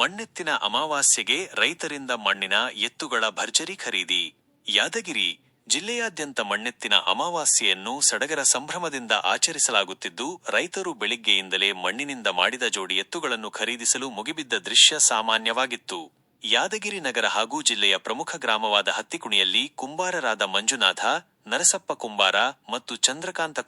ಮಣ್ಣೆತ್ತಿನ ಅಮಾವಾಸ್ಯೆಗೆ ರೈತರಿಂದ ಮಣ್ಣಿನ ಎತ್ತುಗಳ ಭರ್ಜರಿ ಖರೀದಿ. ಯಾದಗಿರಿ ಜಿಲ್ಲೆಯಾದ್ಯಂತ ಮಣ್ಣೆತ್ತಿನ ಅಮಾವಾಸ್ಯೆಯನ್ನು ಸಡಗರ ಸಂಭ್ರಮದಿಂದ ಆಚರಿಸಲಾಗುತ್ತಿದ್ದು, ರೈತರು ಬೆಳಿಗ್ಗೆಯಿಂದಲೇ ಮಣ್ಣಿನಿಂದ ಮಾಡಿದ ಜೋಡಿ ಎತ್ತುಗಳನ್ನು ಖರೀದಿಸಲು ಮುಗಿಬಿದ್ದ ದೃಶ್ಯ ಸಾಮಾನ್ಯವಾಗಿತ್ತು. ಯಾದಗಿರಿ ನಗರ ಹಾಗೂ ಜಿಲ್ಲೆಯ ಪ್ರಮುಖ ಗ್ರಾಮವಾದ ಹತ್ತಿಕುಣಿಯಲ್ಲಿ ಕುಂಬಾರರಾದ ಮಂಜುನಾಥ, ನರಸಪ್ಪ ಕುಂಬಾರ ಮತ್ತು ಚಂದ್ರಕಾಂತ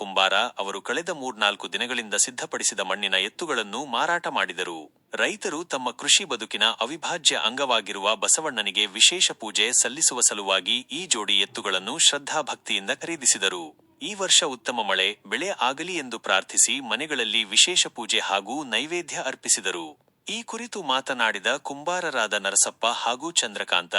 ಕುಂಬಾರ ಅವರು ಕಳೆದ 3-4 ದಿನಗಳಿಂದ ಸಿದ್ಧಪಡಿಸಿದ ಮಣ್ಣಿನ ಎತ್ತುಗಳನ್ನು ಮಾರಾಟ ಮಾಡಿದರು. ರೈತರು ತಮ್ಮ ಕೃಷಿ ಬದುಕಿನ ಅವಿಭಾಜ್ಯ ಅಂಗವಾಗಿರುವ ಬಸವಣ್ಣನಿಗೆ ವಿಶೇಷ ಪೂಜೆ ಸಲ್ಲಿಸುವ ಸಲುವಾಗಿ ಈ ಜೋಡಿ ಎತ್ತುಗಳನ್ನು ಶ್ರದ್ಧಾಭಕ್ತಿಯಿಂದ ಖರೀದಿಸಿದರು. ಈ ವರ್ಷ ಉತ್ತಮ ಮಳೆ, ಬೆಳೆ ಆಗಲಿ ಎಂದು ಪ್ರಾರ್ಥಿಸಿ ಮನೆಗಳಲ್ಲಿ ವಿಶೇಷ ಪೂಜೆ ಹಾಗೂ ನೈವೇದ್ಯ ಅರ್ಪಿಸಿದರು. ಈ ಕುರಿತು ಮಾತನಾಡಿದ ಕುಂಬಾರರಾದ ನರಸಪ್ಪ ಹಾಗೂ ಚಂದ್ರಕಾಂತ,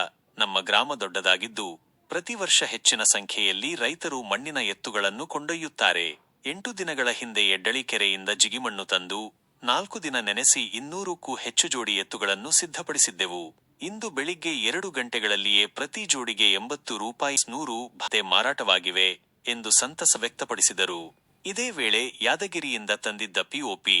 ನಮ್ಮ ಗ್ರಾಮ ದೊಡ್ಡದಾಗಿದ್ದು ಪ್ರತಿ ವರ್ಷ ಹೆಚ್ಚಿನ ಸಂಖ್ಯೆಯಲ್ಲಿ ರೈತರು ಮಣ್ಣಿನ ಎತ್ತುಗಳನ್ನು ಕೊಂಡೊಯ್ಯುತ್ತಾರೆ. 8 ದಿನಗಳ ಹಿಂದೆ ಎಡ್ಡಳಿ ಕೆರೆಯಿಂದ ಜಿಗಿಮಣ್ಣು ತಂದು 4 ದಿನ ನೆನೆಸಿ 200ಕ್ಕೂ ಹೆಚ್ಚು ಜೋಡಿ ಎತ್ತುಗಳನ್ನು ಸಿದ್ಧಪಡಿಸಿದ್ದೆವು. ಇಂದು ಬೆಳಿಗ್ಗೆ 2 ಗಂಟೆಗಳಲ್ಲಿಯೇ ಪ್ರತಿ ಜೋಡಿಗೆ 80 ರೂಪಾಯಿ 100 ಭತ್ತೆ ಮಾರಾಟವಾಗಿವೆ ಎಂದು ಸಂತಸ ವ್ಯಕ್ತಪಡಿಸಿದರು. ಇದೇ ವೇಳೆ ಯಾದಗಿರಿಯಿಂದ ತಂದಿದ್ದ ಪಿಒಪಿ,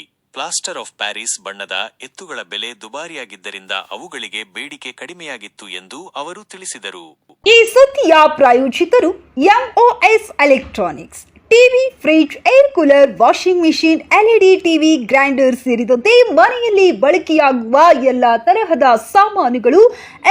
ಪ್ಲಾಸ್ಟರ್ ಆಫ್ ಪ್ಯಾರಿಸ್ ಬಣ್ಣದ ಎತ್ತುಗಳ ಬೆಲೆ ದುಬಾರಿಯಾಗಿದ್ದರಿಂದ ಅವುಗಳಿಗೆ ಬೇಡಿಕೆ ಕಡಿಮೆಯಾಗಿತ್ತು ಎಂದು ಅವರು ತಿಳಿಸಿದರು. ಈ ಸುದ್ದಿಯ ಪ್ರಾಯೋಜಕರು MOS electronics. TV, fridge, air cooler, washing machine, LED TV, grinder ಸೇರಿದಂತೆ ಮನೆಯಲ್ಲಿ ಬಳಕೆಯಾಗುವ ಎಲ್ಲ ತರಹದ ಸಾಮಾನುಗಳು,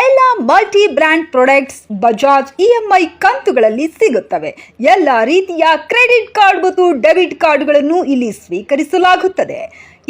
ಎಲ್ಲ multi brand products Bajaj EMI ಕಂತುಗಳಲ್ಲಿ ಸಿಗುತ್ತವೆ. ಎಲ್ಲ ರೀತಿಯ ಕ್ರೆಡಿಟ್ ಕಾರ್ಡ್ ಮತ್ತು ಡೆಬಿಟ್ ಕಾರ್ಡ್ಗಳನ್ನು ಇಲ್ಲಿ ಸ್ವೀಕರಿಸಲಾಗುತ್ತದೆ.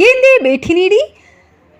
ಎಂದೇ ಭೇಟಿ ನೀಡಿ.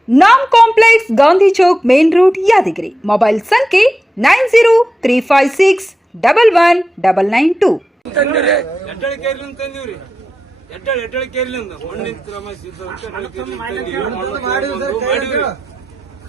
ನಾಮ್ complex, Gandhi Chowk, main road, Yadgiri. Mobile ಸಂಖ್ಯೆ 9035611992.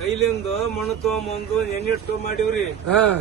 ಕೈಲಿಂದ ಮಣ್ಣು ತಗೊಂಬಂದು ಎಣ್ಣೆ ಮಾಡಿವ್ರಿ.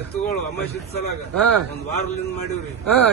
ಎತ್ತುಗಳು ಅಮಾಶಿದ ಸಲಾಗ ಒಂದ್ ವಾರಲಿಂದ ಮಾಡಿವ್ರಿ.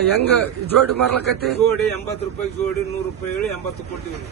ಹೆಂಗ ಜೋಡಿ ಮಾರ್ಲಕತ್ತಿ? ಜೋಡಿ 80 ರೂಪಾಯಿ ಜೋಡಿ, 100 ರೂಪಾಯಿ ಹೇಳಿ 80 ಕೊಟ್ಟಿವ್ರಿ.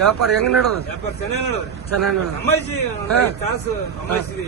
ವ್ಯಾಪಾರ ಹೆಂಗ್ ನಡೆದ? ವ್ಯಾಪಾರ ಚೆನ್ನಾಗಿ ನಡೆದ. ಅಮಾಸಿ ತಾಸು ಅಮಾಸಿ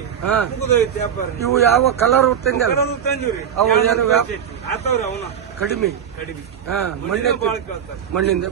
ಮುಗಿದೋಯ್ತು ವ್ಯಾಪಾರ. ಇವು ಯಾವ ಕಲರ್ ತಂದಿವ್ರಿ? ಅವು ಆತವ್ರಿ. ಅವನ ಕಡಿಮೆ ಮಣ್ಣಿಂದ.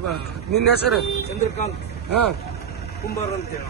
ನಿನ್ನ ಹೆಸರು? ಚಂದ್ರಕಾಂತ್ ಕುಂಬಾರ ಅಂತ ಹೇಳಿ.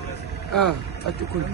ಹತ್ತಿಕುಣಿ.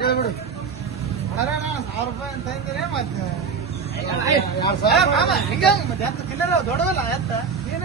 ಹೇಳ್ಬಿಡು. 1000 ರೂಪಾಯಿ ಅಂತ ಅಂದ್ರೆ ಮತ್ತೆ 2000 ಕಿಲ್ಲರ್ ದೊಡ್ಡವಲ್ಲ ಎತ್ತ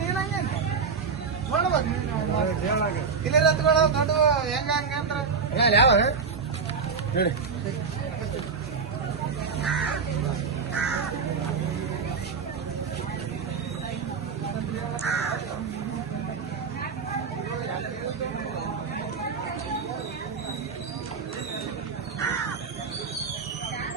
ನೀನಂಗೆ ನೋಡ್ಬೇಕು. ಕಿಲ್ಲರ್ ಎತ್ತುಗಳು ದೊಡ್ಡ ಹೆಂಗಂದ್ರೆ ಯಾವ ಹೇಳಿ.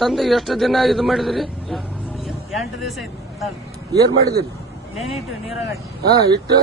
ತಂದೆ ಎಷ್ಟು ದಿನ ಇದು ಮಾಡಿದ್ರಿ? 8 ದಿವಸ ಏನ್ ಮಾಡಿದಿರಿ? ನೆನಿಟ್ಟು ನೀರಾಗ ಇಟ್ಟು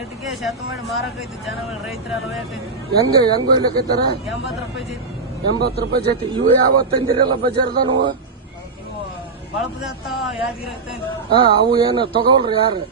ಇಟ್ಟಿಗೆ ಶತ ಮಾಡಿ ಮಾರಕೈತಿ. ಜನಗಳು ರೈತರು ಹೆಂಗ ಒಯ್ಲಕೈತಾರ? 80 ರೂಪಾಯಿ. 80 ರೂಪಾಯಿ ಜೊತೆ. ಇವು ಯಾವ ತಂದಿರಲ್ಲ ಬಜಾರ್ದ? ನೀವು ಬಳಪದ ಯಾದಗಿರಿ. ಅವು ಏನು ತಗೋಲ್ರಿ? ಯಾರು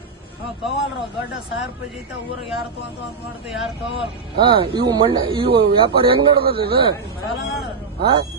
ತಗೋಲ್ರು? ದೊಡ್ಡ 1000 ರೂಪಾಯಿ ಜೈತ ಊರಾಗ ಯಾರು ತಗೊಂತ ಮಾಡ್ತಾರೆ, ಯಾರು ತಗೋಲ್. ಇವು ಇವು ವ್ಯಾಪಾರ ಹೆಂಗ್ ನಡೆದ? ಇದು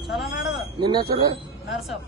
ಚಲೋ ನಡೆದ. ನಿನ್ನ ಹೆಸರು? ನರಸಪ್ಪ.